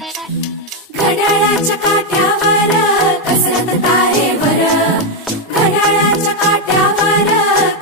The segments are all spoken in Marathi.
घड्याळाच्या काट्यावर कसरत तारेवर, घड्याळाच्या काट्यावर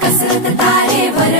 कसरत तारेवर,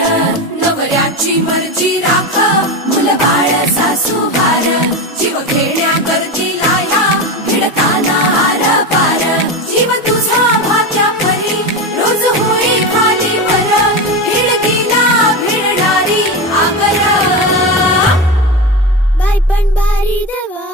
नवऱ्याची मर्जी राख मुलं बाळ सासू भार, जीव खेळण्या गरजीला या भिडताना आर पार, जीव तुझा भात्या परी रोज होई खाली वर, भिडकीला भिडणारी आगर. बाई पण भारी देवा,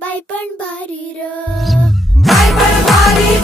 बाई पण भारी र, बाई पण भारी